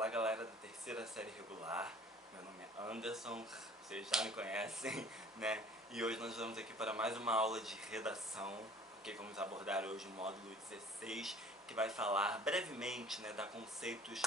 Olá galera da terceira série regular, meu nome é Anderson, vocês já me conhecem, né? E hoje nós vamos aqui para mais uma aula de redação, ok? Vamos abordar hoje o módulo 16, que vai falar brevemente, né, da conceitos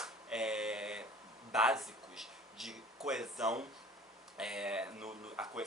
básicos de coesão,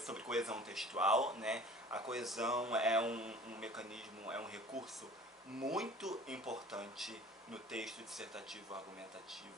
sobre coesão textual, né? A coesão é um mecanismo, é um recurso muito importante no texto dissertativo argumentativo,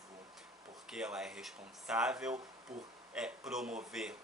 porque ela é responsável por promover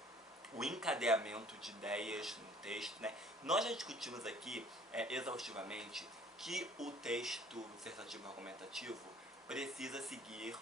o encadeamento de ideias no texto, né? Nós já discutimos aqui exaustivamente que o texto dissertativo argumentativo precisa seguir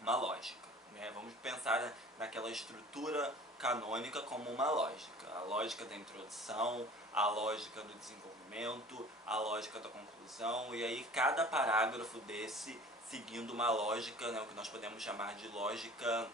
uma lógica, né? Vamos pensar naquela estrutura canônica como uma lógica. A lógica da introdução, a lógica do desenvolvimento, a lógica da conclusão, e aí cada parágrafo desse seguindo uma lógica, né, o que nós podemos chamar de lógica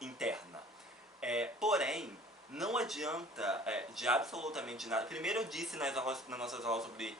interna. Porém, não adianta de absolutamente nada. Primeiro eu disse nas nossas aulas sobre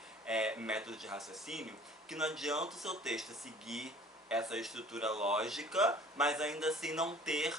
método de raciocínio que não adianta o seu texto seguir essa estrutura lógica, mas ainda assim não ter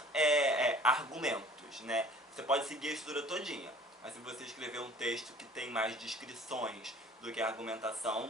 argumentos, né? Você pode seguir a estrutura todinha, mas se você escrever um texto que tem mais descrições do que argumentação,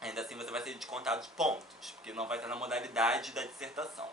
ainda assim você vai ser descontado de pontos, porque não vai estar na modalidade da dissertação.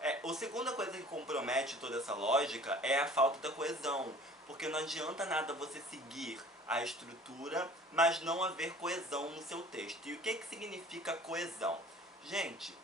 A segunda coisa que compromete toda essa lógica é a falta da coesão, porque não adianta nada você seguir a estrutura, mas não haver coesão no seu texto. E o que significa coesão? Gente,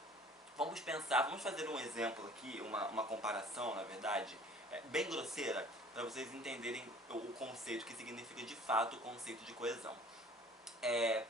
vamos pensar, vamos fazer um exemplo aqui, uma comparação, na verdade, bem grosseira, para vocês entenderem o conceito, que significa de fato o conceito de coesão.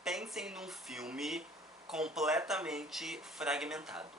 Pensem num filme completamente fragmentado,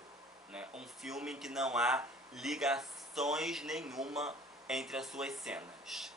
né? Um filme em que não há ligações nenhuma entre as suas cenas.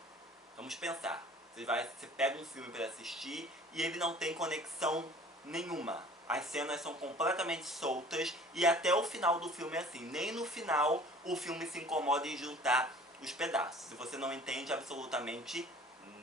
Vamos pensar, você pega um filme para assistir e ele não tem conexão nenhuma. As cenas são completamente soltas e até o final do filme é assim. Nem no final o filme se incomoda em juntar os pedaços. E você não entende absolutamente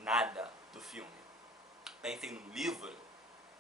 nada do filme. Pensem num livro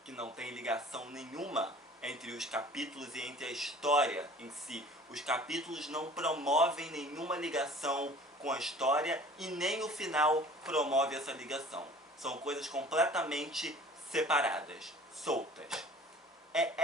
que não tem ligação nenhuma entre os capítulos e entre a história em si. Os capítulos não promovem nenhuma ligação com a história e nem o final promove essa ligação. São coisas completamente separadas, soltas.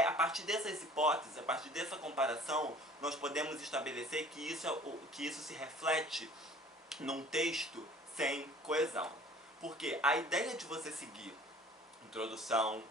A partir dessas hipóteses, a partir dessa comparação, nós podemos estabelecer que isso se reflete num texto sem coesão. Porque a ideia de você seguir introdução,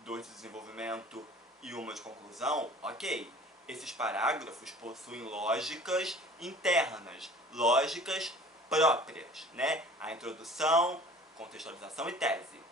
2 de desenvolvimento e 1 de conclusão, ok. Esses parágrafos possuem lógicas internas, lógicas próprias, né? A introdução, contextualização e tese.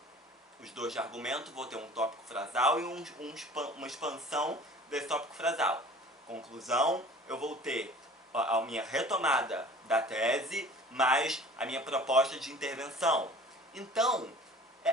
Os 2 de argumento vão ter um tópico frasal e uma expansão desse tópico frasal. Conclusão, eu vou ter a minha retomada da tese, mais a minha proposta de intervenção. Então,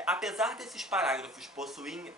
apesar desses parágrafos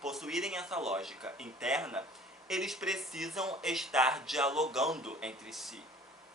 possuírem essa lógica interna, eles precisam estar dialogando entre si.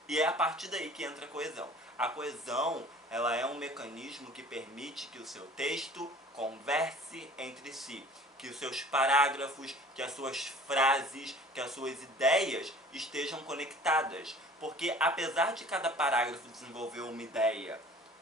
E é a partir daí que entra a coesão. A coesão, ela é um mecanismo que permite que o seu texto converse entre si, que os seus parágrafos, que as suas frases, que as suas ideias estejam conectadas. Porque apesar de cada parágrafo desenvolver uma ideia,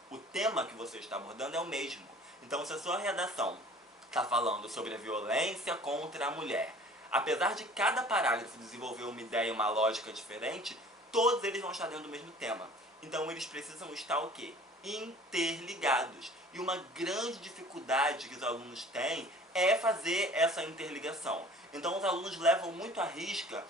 o tema que você está abordando é o mesmo. Então, se a sua redação está falando sobre a violência contra a mulher, apesar de cada parágrafo desenvolver uma ideia e uma lógica diferente, todos eles vão estar dentro do mesmo tema. Então, eles precisam estar o quê? Interligados. E uma grande dificuldade que os alunos têm é fazer essa interligação. Então, os alunos levam muito à risca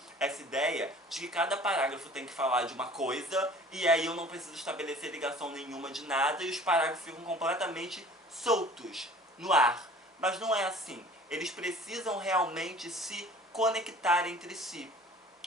essa ideia de que cada parágrafo tem que falar de uma coisa e aí eu não preciso estabelecer ligação nenhuma de nada e os parágrafos ficam completamente soltos no ar. Mas não é assim. Eles precisam realmente se conectar entre si.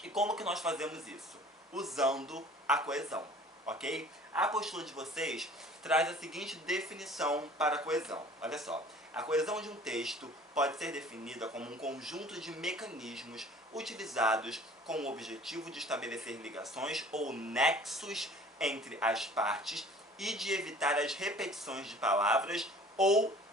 E como que nós fazemos isso? Usando a coesão, ok? A apostila de vocês traz a seguinte definição para a coesão. Olha só. A coesão de um texto pode ser definida como um conjunto de mecanismos utilizados com o objetivo de estabelecer ligações ou nexos entre as partes e de evitar as repetições de palavras ou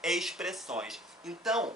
expressões. Então,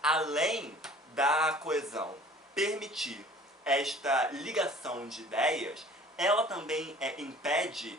além da coesão permitir esta ligação de ideias, ela também impede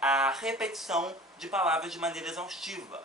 a repetição de palavras de maneira exaustiva,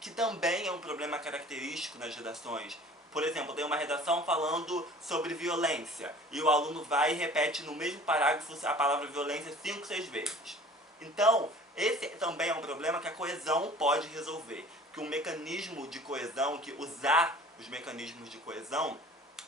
que também é um problema característico nas redações. Por exemplo, tem uma redação falando sobre violência, e o aluno vai e repete no mesmo parágrafo a palavra violência 5, 6 vezes. Então, esse também é um problema que a coesão pode resolver, que um mecanismo de coesão, que usar os mecanismos de coesão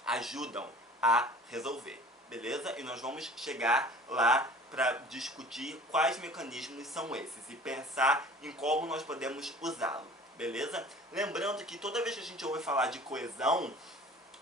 ajudam a resolver, beleza? E nós vamos chegar lá para discutir quais mecanismos são esses e pensar em como nós podemos usá-lo, beleza? Lembrando que toda vez que a gente ouve falar de coesão,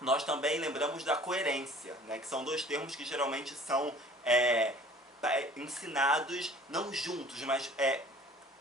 nós também lembramos da coerência, né? Que são dois termos que geralmente são ensinados não juntos, mas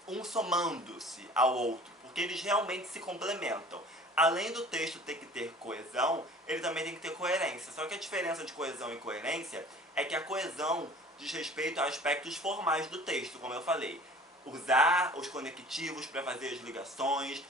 um somando-se ao outro, porque eles realmente se complementam. Além do texto ter que ter coesão, ele também tem que ter coerência. Só que a diferença de coesão e coerência é que a coesão diz respeito a aspectos formais do texto, como eu falei. Usar os conectivos para fazer as ligações,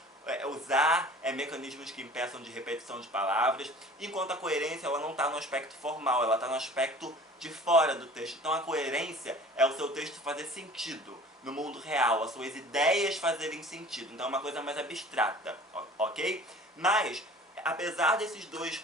usar mecanismos que impeçam de repetição de palavras, enquanto a coerência ela não está no aspecto formal, ela está no aspecto de fora do texto. Então a coerência é o seu texto fazer sentido no mundo real, as suas ideias fazerem sentido. Então é uma coisa mais abstrata, ok? Mas, apesar desses dois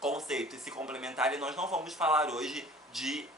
conceitos se complementarem, nós não vamos falar hoje de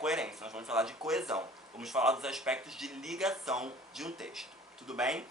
coerência, nós vamos falar de coesão. Vamos falar dos aspectos de ligação de um texto, tudo bem?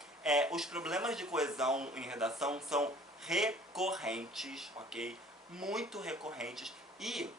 Os problemas de coesão em redação são recorrentes, ok? Muito recorrentes, e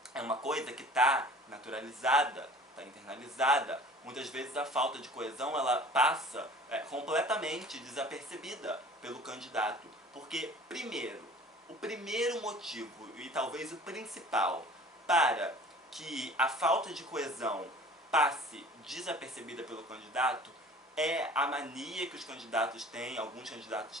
é uma coisa que está naturalizada, está internalizada. Muitas vezes a falta de coesão ela passa completamente desapercebida pelo candidato. Porque, primeiro, o primeiro motivo, e talvez o principal, para que a falta de coesão passe desapercebida pelo candidato, é a mania que os candidatos têm, alguns candidatos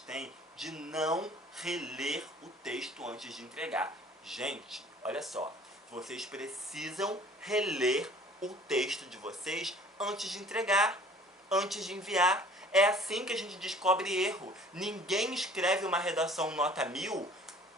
têm, de não reler o texto antes de entregar. Gente, olha só, vocês precisam reler o texto de vocês antes de entregar, antes de enviar. É assim que a gente descobre erro. Ninguém escreve uma redação nota 1000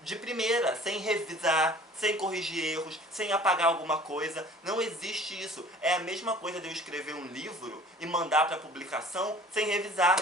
de primeira, sem revisar, sem corrigir erros, sem apagar alguma coisa. Não existe isso. É a mesma coisa de eu escrever um livro e mandar para publicação sem revisar,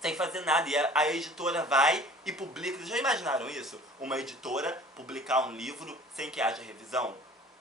sem fazer nada. E a editora vai e publica. Vocês já imaginaram isso? Uma editora publicar um livro sem que haja revisão?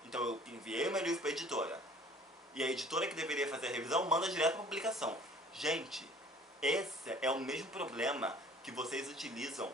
Então eu enviei o meu livro para a editora, e a editora que deveria fazer a revisão manda direto para a publicação. Gente, esse é o mesmo problema que vocês utilizam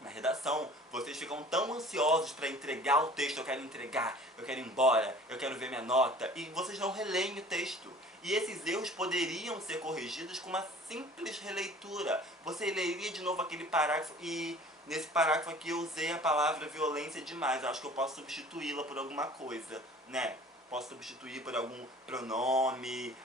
na redação. Vocês ficam tão ansiosos para entregar o texto, eu quero entregar, eu quero ir embora, eu quero ver minha nota, e vocês não releem o texto. E esses erros poderiam ser corrigidos com uma simples releitura. Você leria de novo aquele parágrafo e nesse parágrafo aqui eu usei a palavra violência demais, eu acho que eu posso substituí-la por alguma coisa, né? Posso substituir por algum pronome,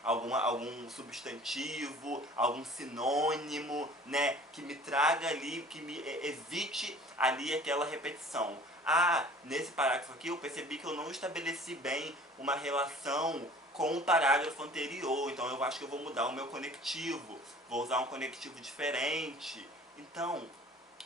algum substantivo, algum sinônimo, né? Que me traga ali, que me evite ali aquela repetição. Ah, nesse parágrafo aqui eu percebi que eu não estabeleci bem uma relação com o parágrafo anterior, então eu acho que eu vou mudar o meu conectivo, vou usar um conectivo diferente. Então,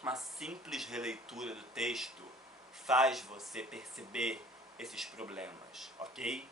uma simples releitura do texto faz você perceber esses problemas, ok?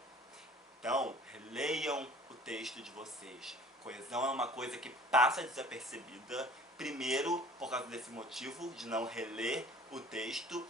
Então, releiam o texto de vocês. Coesão é uma coisa que passa desapercebida, primeiro, por causa desse motivo de não reler o texto,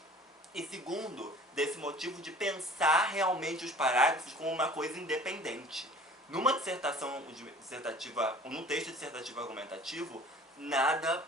e segundo, desse motivo de pensar realmente os parágrafos como uma coisa independente. Numa dissertação dissertativa, num texto dissertativo argumentativo, nada,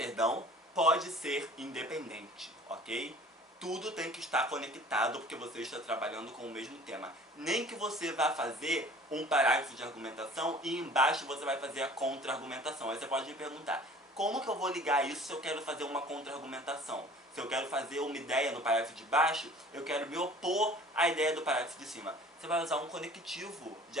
pode ser independente, ok? Tudo tem que estar conectado porque você está trabalhando com o mesmo tema. Nem que você vá fazer um parágrafo de argumentação e embaixo você vai fazer a contra-argumentação. Aí você pode me perguntar, como que eu vou ligar isso se eu quero fazer uma contra-argumentação? Se eu quero fazer uma ideia no parágrafo de baixo, eu quero me opor à ideia do parágrafo de cima. Você vai usar um conectivo de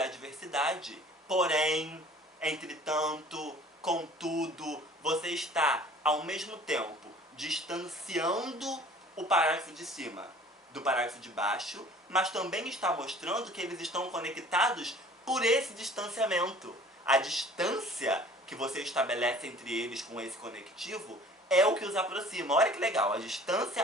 adversidade. Porém, entretanto, contudo, você está, ao mesmo tempo, distanciando o parágrafo de cima do parágrafo de baixo, mas também está mostrando que eles estão conectados por esse distanciamento. A distância que você estabelece entre eles com esse conectivo é o que os aproxima. Olha que legal, a distância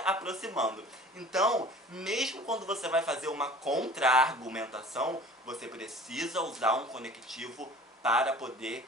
aproximando. Então, mesmo quando você vai fazer uma contra-argumentação, você precisa usar um conectivo para poder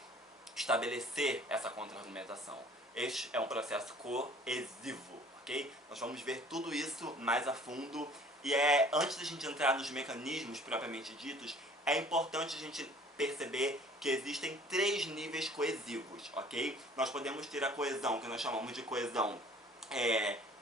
estabelecer essa contra-argumentação. Este é um processo coesivo, ok? Nós vamos ver tudo isso mais a fundo. E antes da gente entrar nos mecanismos propriamente ditos, é importante a gente perceber que existem 3 níveis coesivos, ok? Nós podemos ter a coesão, que nós chamamos de coesão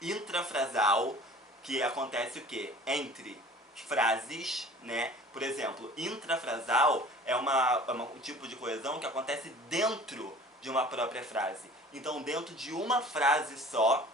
intrafrasal, que acontece o quê? Entre frases, né? Por exemplo, intrafrasal é um tipo de coesão que acontece dentro de uma própria frase. Então, dentro de uma frase só,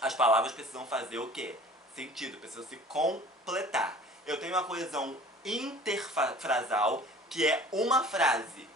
as palavras precisam fazer o quê? Sentido, precisam se completar. Eu tenho uma coesão interfrasal, que é uma frase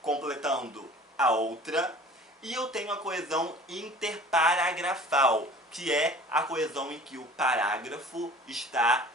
completando a outra, e eu tenho a coesão interparagrafal, que é a coesão em que o parágrafo está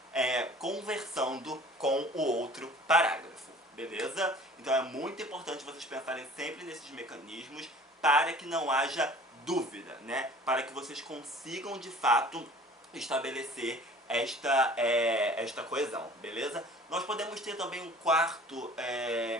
conversando com o outro parágrafo, beleza? Então é muito importante vocês pensarem sempre nesses mecanismos para que não haja dúvida, né? Para que vocês consigam de fato estabelecer esta coesão, beleza? Nós podemos ter também um quarto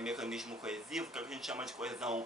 mecanismo coesivo, que é o que a gente chama de coesão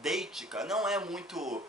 deítica. Não é muito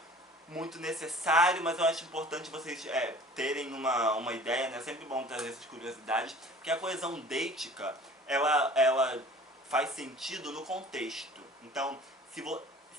necessário, mas eu acho importante vocês terem uma ideia, né? É sempre bom trazer essas curiosidades, porque a coesão deítica, ela faz sentido no contexto. Então, se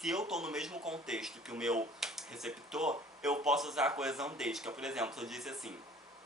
eu estou no mesmo contexto que o meu receptor, eu posso usar a coesão deítica. Por exemplo, eu disse assim,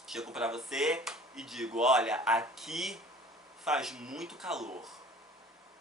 chego para você e digo, olha, aqui faz muito calor.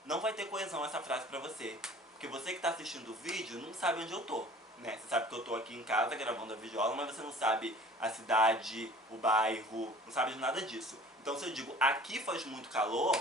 Não vai ter coesão essa frase para você, porque você que está assistindo o vídeo não sabe onde eu tô, né? Você sabe que eu tô aqui em casa gravando a videoaula, mas você não sabe a cidade, o bairro, não sabe de nada disso. Então se eu digo, aqui faz muito calor,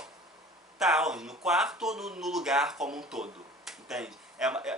tá onde? No quarto ou no lugar como um todo, entende?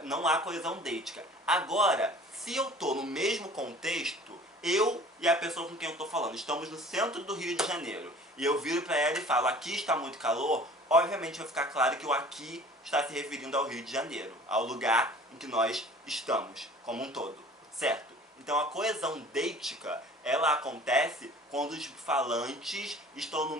Não há coesão deítica. Agora, se eu tô no mesmo contexto, eu e a pessoa com quem eu tô falando, estamos no centro do Rio de Janeiro, e eu viro para ela e falo, aqui está muito calor, obviamente vai ficar claro que o aqui está se referindo ao Rio de Janeiro, ao lugar em que nós estamos, como um todo, certo? Então a coesão deítica, ela acontece quando os falantes estão no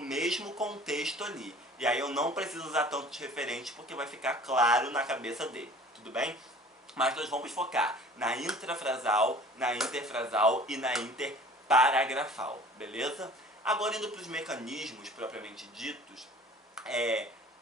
mesmo contexto ali. E aí eu não preciso usar tanto de referente porque vai ficar claro na cabeça dele, tudo bem? Mas nós vamos focar na intrafrasal, na interfrasal e na interparagrafal, beleza? Agora indo para os mecanismos propriamente ditos,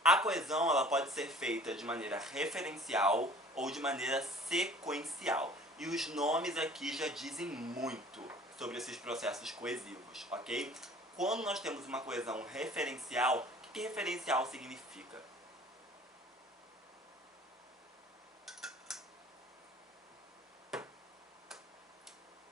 a coesão ela pode ser feita de maneira referencial ou de maneira sequencial. E os nomes aqui já dizem muito sobre esses processos coesivos, ok? Quando nós temos uma coesão referencial, o que referencial significa?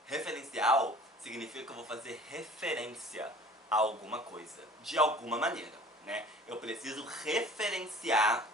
Referencial significa que eu vou fazer referência a alguma coisa, de alguma maneira, né? Eu preciso referenciar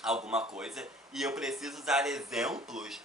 alguma coisa e eu preciso usar exemplos,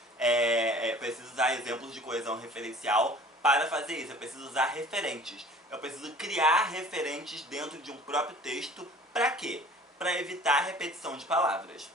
de coesão referencial para fazer isso. Eu preciso usar referentes. Eu preciso criar referentes dentro de um próprio texto. Para quê? Para evitar a repetição de palavras.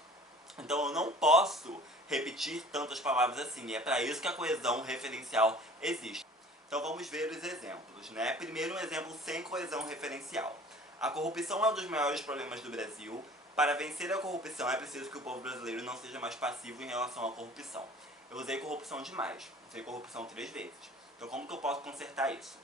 Então eu não posso repetir tantas palavras assim. É para isso que a coesão referencial existe. Então vamos ver os exemplos, né? Primeiro, um exemplo sem coesão referencial. A corrupção é um dos maiores problemas do Brasil. Para vencer a corrupção é preciso que o povo brasileiro não seja mais passivo em relação à corrupção. Eu usei corrupção demais. Usei corrupção 3 vezes. Então como que eu posso consertar isso?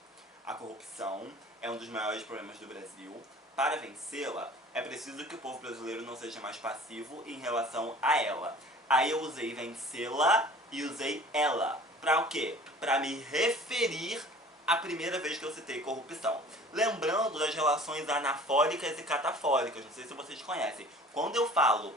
A corrupção é um dos maiores problemas do Brasil. Para vencê-la, é preciso que o povo brasileiro não seja mais passivo em relação a ela. Aí eu usei vencê-la e usei ela. Para o quê? Para me referir à primeira vez que eu citei corrupção. Lembrando das relações anafóricas e catafóricas, não sei se vocês conhecem. Quando eu faço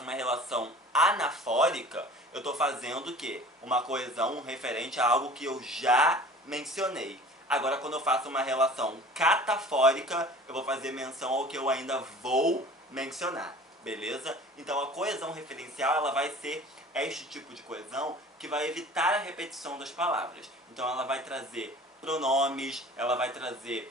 uma relação anafórica, eu estou fazendo o quê? Uma coesão referente a algo que eu já mencionei. Agora, quando eu faço uma relação catafórica, eu vou fazer menção ao que eu ainda vou mencionar, beleza? Então a coesão referencial ela vai ser este tipo de coesão que vai evitar a repetição das palavras. Então ela vai trazer pronomes, ela vai trazer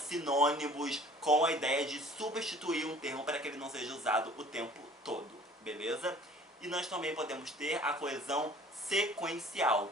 sinônimos com a ideia de substituir um termo para que ele não seja usado o tempo todo, beleza? E nós também podemos ter a coesão sequencial.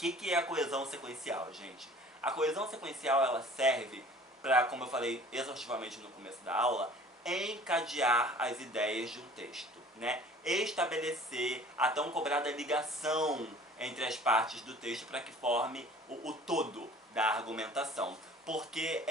que é a coesão sequencial, gente? A coesão sequencial, ela serve para, como eu falei exaustivamente no começo da aula, encadear as ideias de um texto, né? Estabelecer a tão cobrada ligação entre as partes do texto para que forme o todo da argumentação. Porque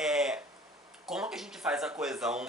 como que a gente faz a coesão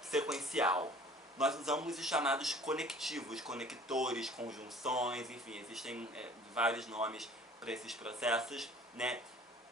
sequencial? Nós usamos os chamados conectivos, conectores, conjunções, enfim, existem vários nomes para esses processos, né?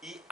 E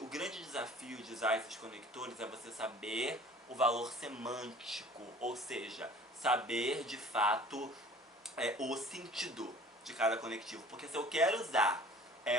o grande desafio de usar esses conectores é você saber o valor semântico, ou seja, saber de fato o sentido de cada conectivo. Porque se eu quero usar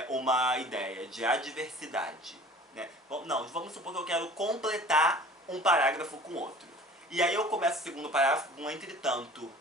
uma ideia de adversidade, né? Vamos supor que eu quero completar um parágrafo com outro. E aí eu começo o segundo parágrafo com entretanto,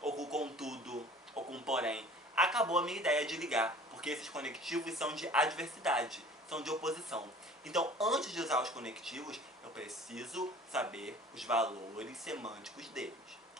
ou com contudo, ou com porém. Acabou a minha ideia de ligar, porque esses conectivos são de adversidade, são de oposição. Então, antes de usar os conectivos, eu preciso saber os valores semânticos deles,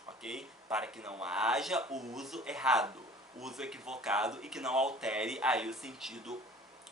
ok? Para que não haja o uso errado, o uso equivocado e que não altere aí o sentido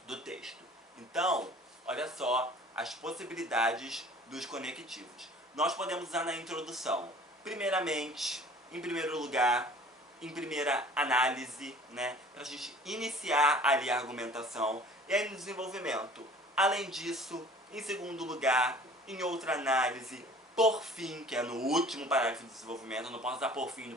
do texto. Então, olha só as possibilidades dos conectivos. Nós podemos usar na introdução, primeiramente, em primeiro lugar, em primeira análise, né, para a gente iniciar ali a argumentação, e aí no desenvolvimento. Além disso, em segundo lugar, em outra análise, por fim, que é no último parágrafo do desenvolvimento, eu não posso dar por fim no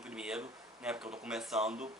primeiro, né, porque eu estou começando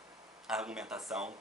a argumentação.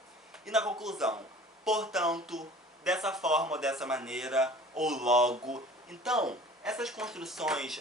E na conclusão, portanto, dessa forma ou dessa maneira, ou logo. Então, essas construções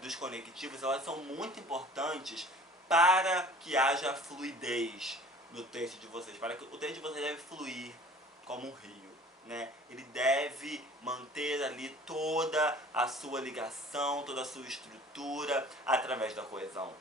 dos conectivos, elas são muito importantes para que haja fluidez no texto de vocês, para que o texto de vocês deve fluir como um rio, né? Ele deve manter ali toda a sua ligação, toda a sua estrutura através da coesão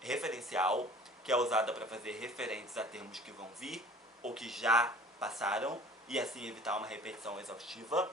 referencial, que é usada para fazer referentes a termos que vão vir ou que já passaram e assim evitar uma repetição exaustiva.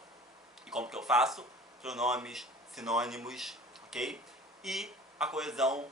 E como que eu faço? Pronomes, sinônimos, ok? E a coesão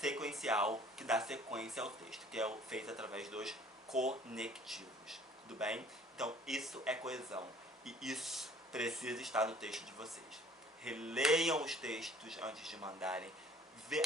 sequencial, que dá sequência ao texto, que é feita através dos conectivos, tudo bem? Então isso é coesão e isso precisa estar no texto de vocês. Releiam os textos antes de mandarem,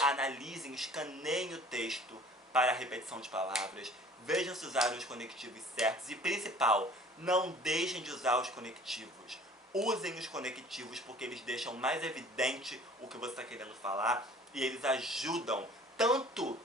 analisem, escaneiem o texto para a repetição de palavras, vejam se usaram os conectivos certos e, principal, não deixem de usar os conectivos. Usem os conectivos porque eles deixam mais evidente o que você está querendo falar e eles ajudam tanto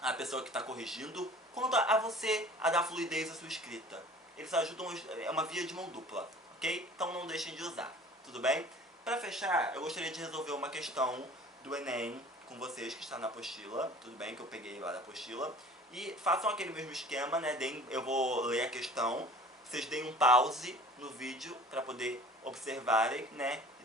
a pessoa que está corrigindo quanto a você a dar fluidez à sua escrita. Eles ajudam, é uma via de mão dupla, ok? Então não deixem de usar, tudo bem? Para fechar, eu gostaria de resolver uma questão do Enem com vocês que está na apostila, tudo bem? Que eu peguei lá da apostila. E façam aquele mesmo esquema, né? Eu vou ler a questão, vocês deem um pause no vídeo para poder observarem, né? E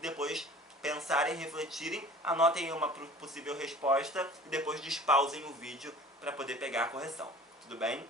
depois pensarem, refletirem, anotem uma possível resposta e depois despausem o vídeo para poder pegar a correção, tudo bem?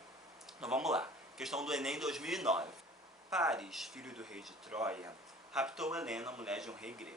Então vamos lá. Questão do Enem 2009. Paris, filho do rei de Troia, raptou Helena, mulher de um rei grego.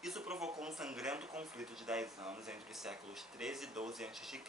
Isso provocou um sangrento conflito de 10 anos entre os séculos 13 e 12 a.C.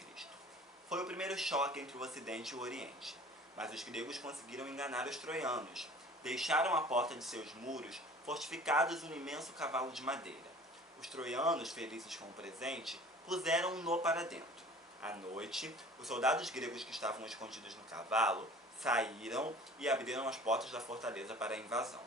Foi o primeiro choque entre o Ocidente e o Oriente, mas os gregos conseguiram enganar os troianos. Deixaram à porta de seus muros fortificados um imenso cavalo de madeira. Os troianos, felizes com o presente, puseram um nó para dentro. À noite, os soldados gregos que estavam escondidos no cavalo saíram e abriram as portas da fortaleza para a invasão.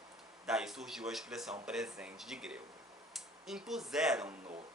Daí surgiu a expressão presente de grego. Impuseram-no.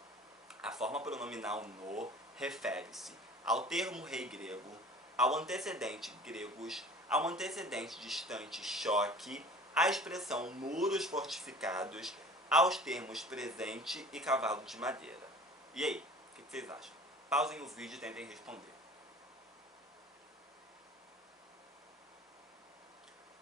A forma pronominal no refere-se ao termo rei grego, ao antecedente gregos, ao antecedente distante choque, à expressão muros fortificados, aos termos presente e cavalo de madeira. E aí, o que vocês acham? Pausem o vídeo e tentem responder.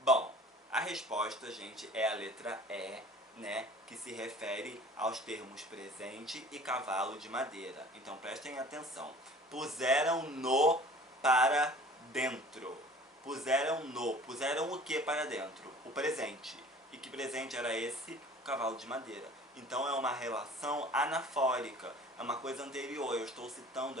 Bom, a resposta, gente, é a letra E, né, que se refere aos termos presente e cavalo de madeira. Então prestem atenção. Puseram no para dentro. Puseram o que para dentro? O presente. E que presente era esse? O cavalo de madeira. Então é uma relação anafórica, é uma coisa anterior. Eu estou citando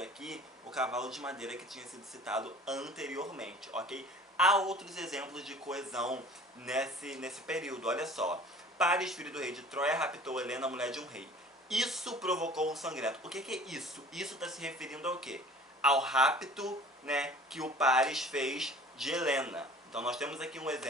aqui o cavalo de madeira que tinha sido citado anteriormente, ok? há outros exemplos de coesão nesse período. Olha só. Paris, filho do rei de Troia, raptou Helena, mulher de um rei. Isso provocou um sangrento. O que é isso? Isso está se referindo ao quê? Ao rapto, né, que o Paris fez de Helena. Então nós temos aqui mais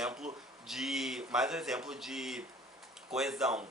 um exemplo de coesão.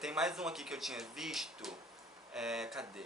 Tem mais um aqui que eu tinha visto. Cadê?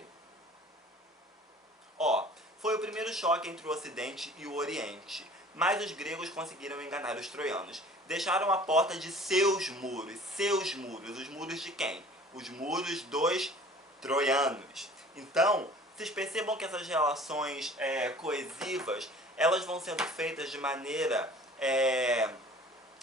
Foi o primeiro choque entre o Ocidente e o Oriente, mas os gregos conseguiram enganar os troianos. Deixaram a porta de seus muros. Os muros de quem? Os muros dos troianos. Então, vocês percebam que essas relações coesivas, elas vão sendo feitas de maneira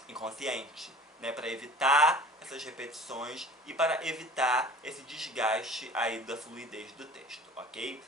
inconsciente, né, para evitar essas repetições e para evitar esse desgaste aí da fluidez do texto, ok?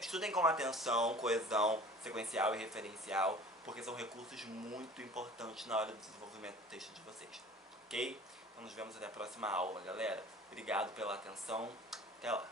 Estudem com atenção, coesão sequencial e referencial, porque são recursos muito importantes na hora do desenvolvimento do texto de vocês, ok? Então nos vemos até a próxima aula, galera. Obrigado pela atenção. Até lá.